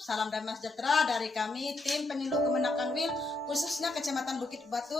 salam damai sejahtera dari kami tim penyuluh Kemenakan Wil khususnya Kecamatan Bukit Batu.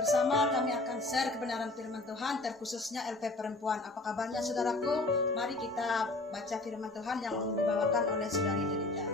Bersama kami akan share kebenaran firman Tuhan terkhususnya LP Perempuan. Apa kabarnya saudaraku? Mari kita baca firman Tuhan yang dibawakan oleh Saudari Delita.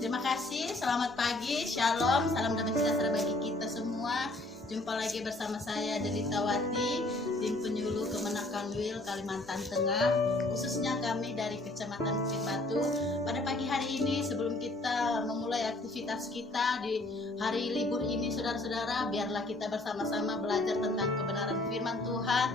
Terima kasih, selamat pagi, shalom, salam damai sejahtera bagi kita semua. Jumpa lagi bersama saya Delita Wati, tim penyuluh Kemenakan Wil Kalimantan Tengah, khususnya kami dari Kecamatan Bukit Batu. Pada pagi hari ini sebelum kita memulai aktivitas kita di hari libur ini, saudara-saudara, biarlah kita bersama-sama belajar tentang kebenaran firman Tuhan,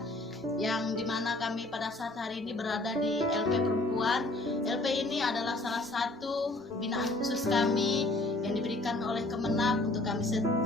yang dimana kami pada saat hari ini berada di LP Perempuan. LP ini adalah salah satu binaan khusus kami yang diberikan oleh Kemenak untuk kami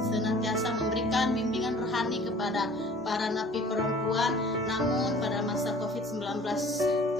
senantiasa memberikan bimbingan rohani kepada para napi perempuan. Namun pada masa COVID-19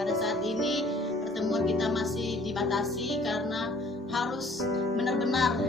pada saat ini pertemuan kita masih dibatasi karena harus benar-benar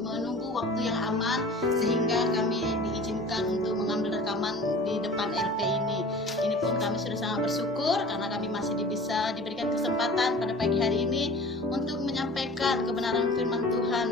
menunggu waktu yang aman, sehingga kami diizinkan untuk mengambil rekaman di depan LP ini. Ini pun kami sudah sangat bersyukur karena kami masih bisa diberikan kesempatan pada pagi hari ini untuk menyampaikan kebenaran firman Tuhan,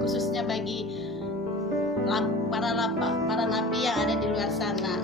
khususnya bagi para napi yang ada di luar sana.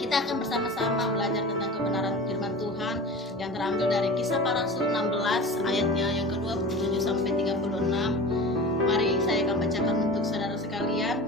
Kita akan bersama-sama belajar tentang kebenaran firman Tuhan yang terambil dari Kisah Para Rasul 16 ayatnya yang ke-27 sampai 36. Mari saya akan bacakan untuk saudara sekalian.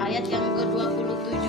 Ayat yang ke-27.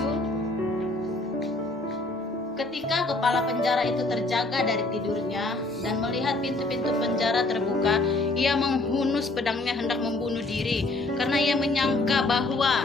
Ketika kepala penjara itu terjaga dari tidurnya dan melihat pintu-pintu penjara terbuka, ia menghunus pedangnya hendak membunuh diri, karena ia menyangka bahwa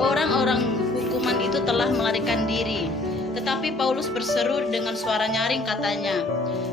orang-orang hukuman itu telah melarikan diri. Tetapi Paulus berseru dengan suara nyaring, katanya,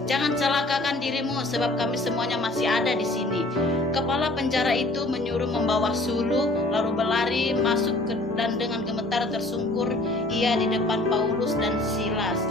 "Jangan celakakan dirimu, sebab kami semuanya masih ada di sini." Kepala penjara itu menyuruh membawa suluk, lalu berlari masuk dan dengan gemetar tersungkur ia di depan Paulus dan Silas.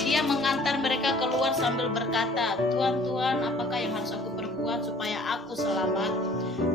Ia mengantar mereka keluar sambil berkata, "Tuan, Tuan, apakah yang harus aku perbuat supaya aku selamat?"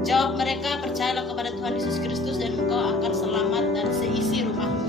Jawab mereka, "Percayalah kepada Tuhan Yesus Kristus dan engkau akan selamat dan seisi rumahmu."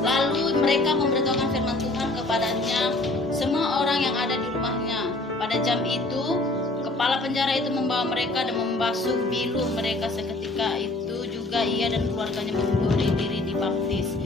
Lalu mereka memberitahukan firman Tuhan kepadanya semua orang yang ada di rumahnya. Pada jam itu kepala penjara itu membawa mereka dan membasuh biluh mereka. Seketika itu juga ia dan keluarganya memberi diri dibaptis.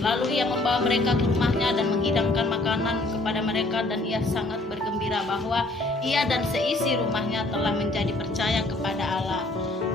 Lalu ia membawa mereka ke rumahnya dan menghidangkan makanan kepada mereka, dan ia sangat bergembira bahwa ia dan seisi rumahnya telah menjadi percaya kepada Allah.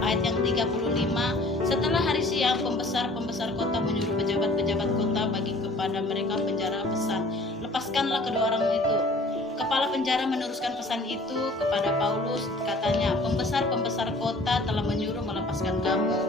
Ayat yang 35, setelah hari siang, pembesar-pembesar kota menyuruh pejabat-pejabat kota bagi kepada mereka penjara pesan, "Lepaskanlah kedua orang itu." Kepala penjara meneruskan pesan itu kepada Paulus, katanya, "Pembesar-pembesar kota telah menyuruh melepaskan kamu.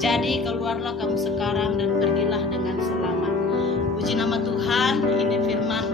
Jadi keluarlah kamu sekarang dan pergilah dengan selamat." Puji nama Tuhan. Ini firman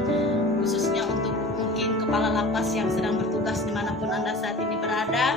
khususnya untuk mungkin kepala lapas yang sedang bertugas dimanapun Anda saat ini berada.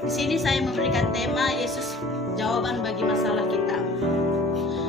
Di sini saya memberikan tema Yesus jawaban bagi masalah kita.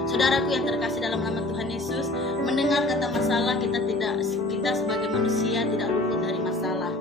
Saudaraku yang terkasih dalam nama Tuhan Yesus, mendengar kata masalah, kita sebagai manusia tidak luput dari masalah.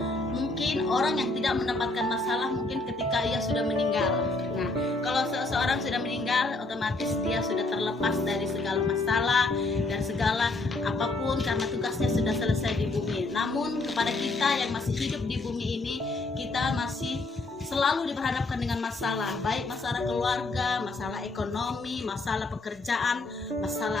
Mungkin orang yang tidak mendapatkan masalah mungkin ketika ia sudah meninggal. Nah, kalau seseorang sudah meninggal, otomatis dia sudah terlepas dari segala masalah dan segala apapun karena tugasnya sudah selesai di bumi. Namun kepada kita yang masih hidup di bumi ini, kita masih selalu diperhadapkan dengan masalah, baik masalah keluarga, masalah ekonomi, masalah pekerjaan, masalah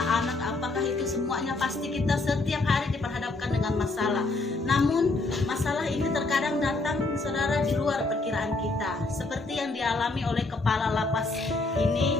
anak, apakah itu semuanya pasti kita setiap hari diperhadapkan dengan masalah. Namun masalah ini terkadang datang, saudara, di luar perkiraan kita, seperti yang dialami oleh kepala lapas ini.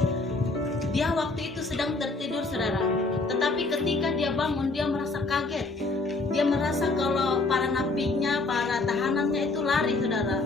Dia waktu itu sedang tertidur, saudara, tetapi ketika dia bangun, dia merasa kaget. Dia merasa kalau para napinya, para tahanannya itu lari, saudara,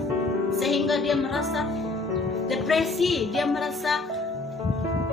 sehingga dia merasa depresi, dia merasa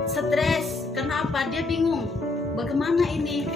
stres. Kenapa? Dia bingung, bagaimana ini,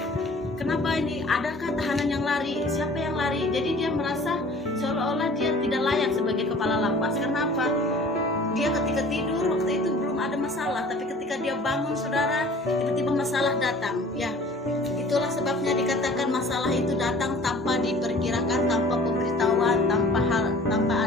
kenapa ini, adakah tahanan yang lari, siapa yang lari. Jadi dia merasa seolah-olah dia tidak layak sebagai kepala lapas. Kenapa? Dia ketika tidur waktu itu belum ada masalah, tapi ketika dia bangun, saudara, tiba-tiba masalah datang. Ya, itulah sebabnya dikatakan masalah itu datang tanpa diperkirakan, tanpa pemberitahuan, tanpa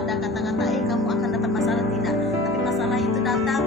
ada kata-kata kamu akan dapat masalah, tidak. Tapi masalah itu datang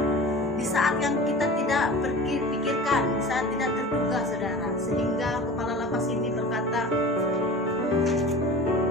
di saat yang kita tidak pikirkan, di saat tidak terduga, saudara. Sehingga kepala lapas ini berkata,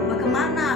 bagaimana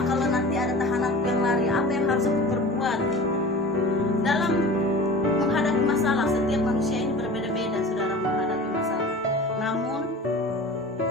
masalah. Setiap manusia ini berbeda-beda, saudara, menghadapi masalah. Namun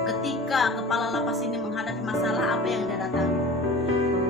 ketika kepala lapas ini menghadapi masalah, apa yang dia datangi?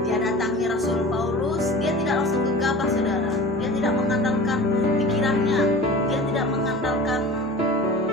Dia datangi Rasul Paulus. Dia tidak langsung gegabah, saudara. Dia tidak mengandalkan pikirannya, dia tidak mengandalkan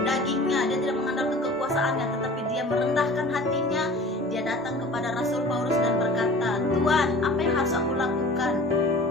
dagingnya, dia tidak mengandalkan kekuasaannya, tetapi dia merendahkan hatinya. Dia datang kepada Rasul Paulus dan berkata, Tuhan, apa yang harus aku lakukan?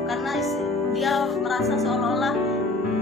Karena dia merasa seolah-olah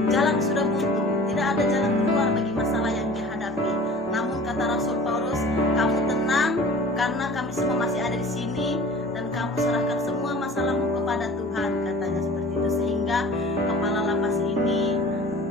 jalan sudah buntu, tidak ada jalan keluar bagi masalah yang dia hadapi. Namun kata Rasul Paulus, kamu tenang karena kami semua masih ada di sini, dan kamu serahkan semua masalahmu kepada Tuhan, katanya seperti itu. Sehingga kepala lapas ini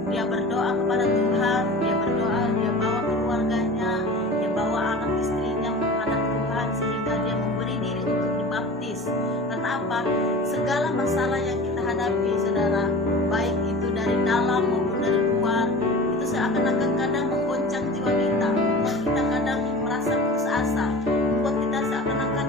dia berdoa kepada Tuhan, dia berdoa, dia bawa keluarganya, dia bawa anak istrinya menghadap Tuhan, sehingga dia memberi diri untuk dibaptis. Karena apa? Segala masalah yang kita hadapi, saudara, baik itu dari dalam maupun dari luar, itu seakan-akan kadang menggoncang jiwa kita, membuat kita kadang merasa putus asa, membuat kita seakan-akan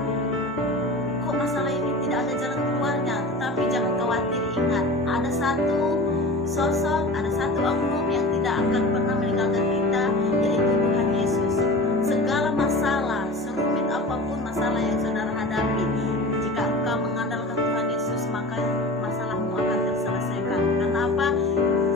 kok masalah ini tidak ada jalan keluarnya. Tetapi jangan khawatir, ingat, ada satu sosok, ada satu oknum yang tidak akan pernah meninggalkan kita, yaitu Tuhan Yesus. Segala masalah, serumit apapun masalah yang saudara hadapi, jika engkau mengandalkan Tuhan Yesus, maka masalahmu akan terselesaikan. Karena apa?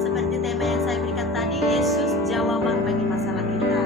Seperti tema yang saya berikan tadi, Yesus jawaban bagi masalah kita.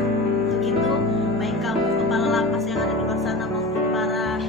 Untuk itu, baik kamu kepala lapas yang ada di luar sana maupun para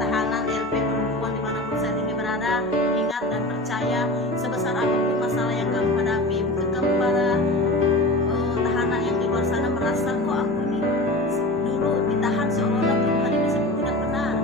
tahanan LP perempuan dimanapun saat ini berada, ingat dan percaya, sebesar apapun masalah yang kamu hadapi, mungkin kamu para tahanan yang di luar sana merasa, kok aku nih dulu ditahan seolah-olah Tuhan ini tidak benar,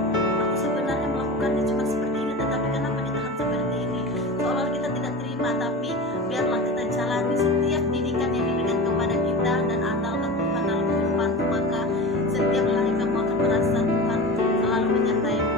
aku sebenarnya melakukannya cuma seperti ini, tetapi kenapa ditahan seperti ini, seolah kita tidak terima. Tapi biarlah kita jalani setiap didikan yang diberikan kepada kita dan andalkan Tuhan dalam kehidupanmu, maka setiap hari kamu akan merasa Tuhan selalu menyertaimu.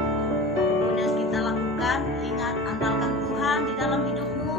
Kemudian kita lakukan, ingat, andalkan Tuhan di dalam hidupmu.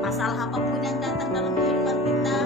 Masalah apapun yang datang dalam kehidupan kita,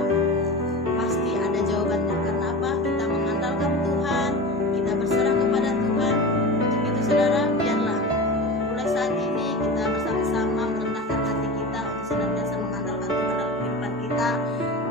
pasti ada jawabannya. Karena apa? Kita mengandalkan Tuhan, kita berserah kepada Tuhan. Untuk itu, saudara, biarlah mulai saat ini kita bersama-sama merendahkan hati kita untuk senantiasa mengandalkan Tuhan dalam kehidupan kita.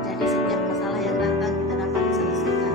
Jadi setiap masalah yang datang kita dapat diselesaikan.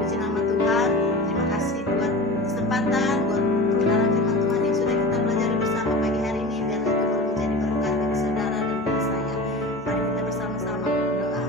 Puji nama Tuhan. Terima kasih buat kesempatan, buat kebenaran firman Tuhan yang sudah kita pelajari bersama pagi hari ini. Biarlah itu boleh menjadi berkat bagi saudara dan bagi saya. Mari kita bersama-sama berdoa.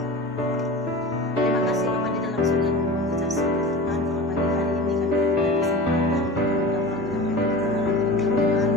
Terima kasih Bapa di dalam surga, mengucap syukur Tuhan kalau pagi hari ini kami diberi kesempatan untuk mendapat kebenaran Tuhan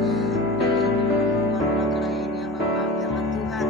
dari ulang raya ini, ya Bapa. Biarlah Tuhan,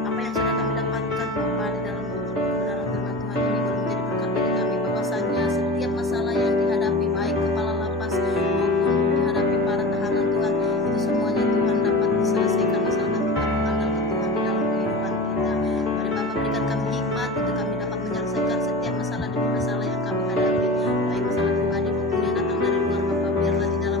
apa yang sudah kami dapatkan Bapa di dalam kebenaran firman Tuhan ini boleh menjadi berkat bagi kami. Bahwasanya setiap masalah yang dihadapi, baik kepala lapas maupun dihadapi para tahanan Tuhan, itu semuanya Tuhan dapat diselesaikan asalkan kita mengandalkan Tuhan di dalam kehidupan kita. Mari Bapa berikan kami hikmat untuk kami dapat menyelesaikan setiap masalah demi masalah yang kami hadapi, baik masalah pribadi maupun yang datang dari luar. Bapa, biarlah di dalam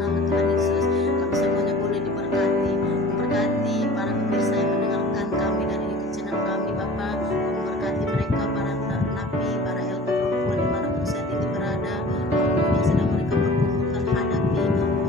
nama Tuhan Yesus kami semuanya boleh diberkati, memberkati para pemirsa yang mendengarkan kami dari channel kami. Bapa, memberkati mereka, para napi, para LP perempuan dimanapun saat ini berada, apapun yang sedang mereka pergumulkan hadapi,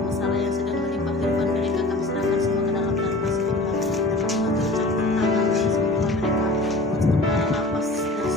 masalah yang sedang menimpa kehidupan mereka, kami serahkan semua ke dalam tangan kasih Tuhan. Dan Tuhan turut campur tangan bagi semua mereka, buat kepala lapas dan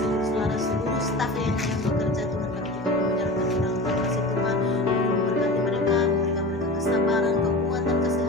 seluruh staf yang bekerja, Tuhan, kami juga menyerahkan ke dalam tangan kasih Tuhan. Memberkati mereka, memberikan mereka kesabaran, kekuatan, kesehatan,